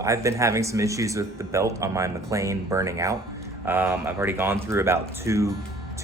So I've been having some issues with the belt on my McLane burning out. I've already gone through about two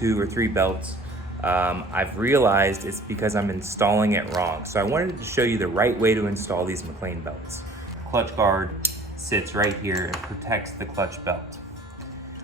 or three belts. I've realized it's because I'm installing it wrong. So I wanted to show you the right way to install these McLane belts. Clutch guard sits right here and protects the clutch belt.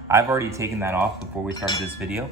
I've already taken that off before we started this video.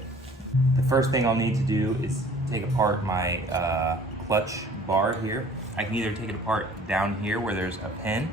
The first thing I'll need to do is take apart my clutch bar here. I can either take it apart down here where there's a pin,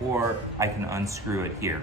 or I can unscrew it here,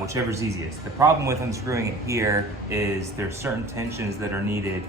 whichever's easiest. The problem with unscrewing it here is there's certain tensions that are needed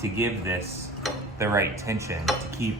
to give this the right tension to keep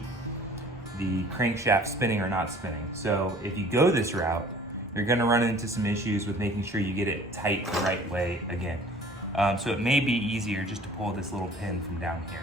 the crankshaft spinning or not spinning. So if you go this route, you're gonna run into some issues with making sure you get it tight the right way again. So it may be easier just to pull this little pin from down here.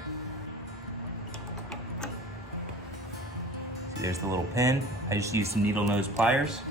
See, there's the little pin. I just used some needle nose pliers.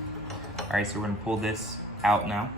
All right, so we're gonna pull this out now.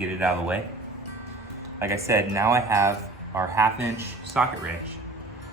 Get it out of the way. Like I said, now I have our 1/2 inch socket wrench.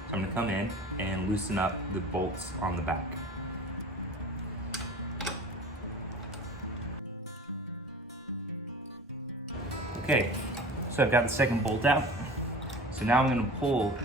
So I'm gonna come in and loosen up the bolts on the back. Okay, so I've got the second bolt out. So now I'm gonna pull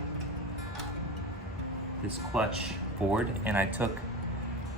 this clutch forward, and I took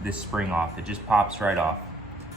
this spring off. It just pops right off.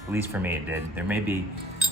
At least for me it did. There may be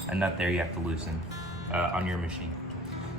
a nut there you have to loosen on your machine.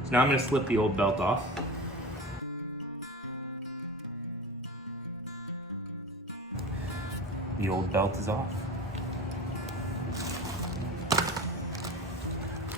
So now I'm gonna slip the old belt off. The old belt is off.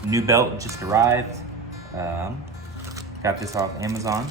New belt just arrived. Got this off Amazon.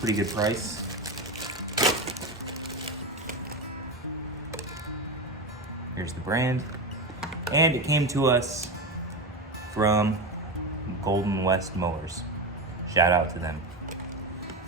Pretty good price. Here's the brand. And it came to us from Golden West Mowers. Shout out to them.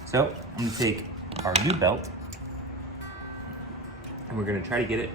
So I'm gonna take our new belt and we're gonna try to get it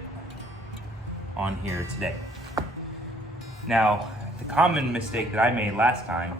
on here today. Now, the common mistake that I made last time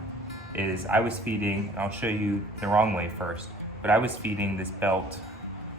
is I was feeding, and I'll show you the wrong way first, but I was feeding this belt,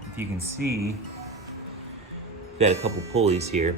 if you can see, got a couple pulleys here.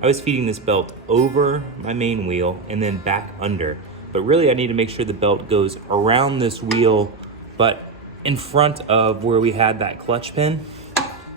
I was feeding this belt over my main wheel and then back under. But really I need to make sure the belt goes around this wheel, but in front of where we had that clutch pin.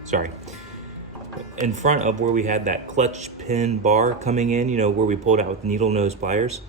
Sorry. In front of where we had that clutch pin bar coming in, you know, where we pulled out with needle nose pliers,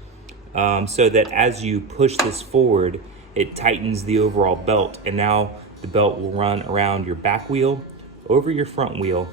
so that as you push this forward, it tightens the overall belt, and now the belt will run around your back wheel, over your front wheel,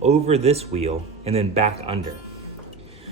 over this wheel, and then back under.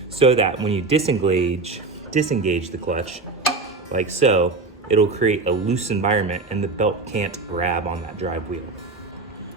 So that when you disengage the clutch, like so, it'll create a loose environment and the belt can't grab on that drive wheel.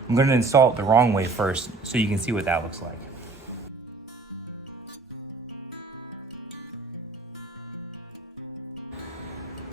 I'm gonna install it the wrong way first so you can see what that looks like.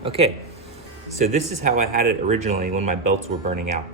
Okay, so this is how I had it originally when my belts were burning out.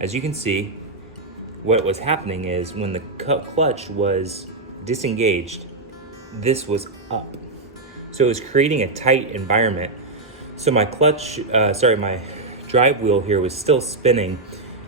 As you can see, what was happening is when the clutch was disengaged, this was up. So it was creating a tight environment. So my my drive wheel here was still spinning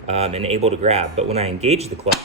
and able to grab. But when I engaged the clutch,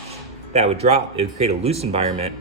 that would drop. It would create a loose environment.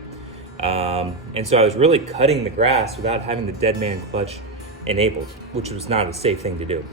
And so I was really cutting the grass without having the dead man clutch enabled, which was not a safe thing to do.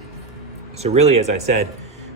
So really, as I said,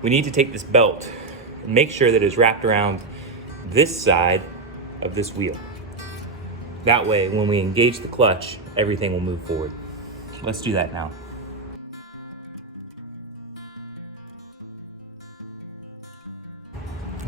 we need to take this belt and make sure that it's wrapped around this side of this wheel. That way, when we engage the clutch, everything will move forward. Let's do that now.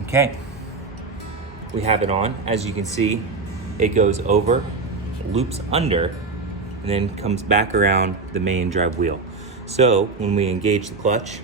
Okay, we have it on. As you can see, it goes over, loops under, and then comes back around the main drive wheel. So when we engage the clutch,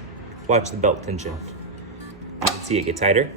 watch the belt tension. You can see it get tighter.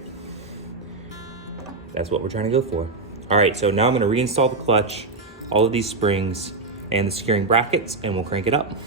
That's what we're trying to go for. All right, so now I'm gonna reinstall the clutch, all of these springs, and the securing brackets, and we'll crank it up.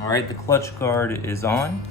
All right, the clutch guard is on,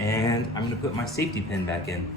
and I'm gonna put my safety pin back in.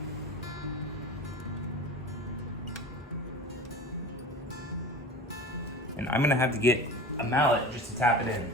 And I'm gonna have to get a mallet just to tap it in.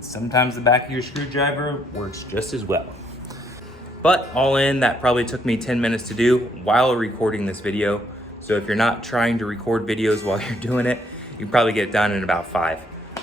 Sometimes the back of your screwdriver works just as well. But all in, that probably took me 10 minutes to do while recording this video. So if you're not trying to record videos while you're doing it, you can probably get it done in about 5.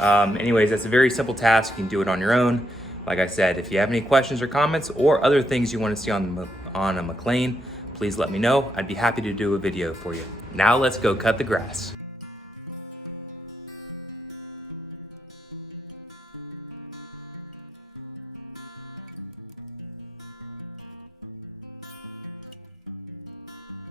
Anyways, that's a very simple task. You can do it on your own. Like I said, if you have any questions or comments or other things you want to see on a McLane, please let me know. I'd be happy to do a video for you. Now let's go cut the grass.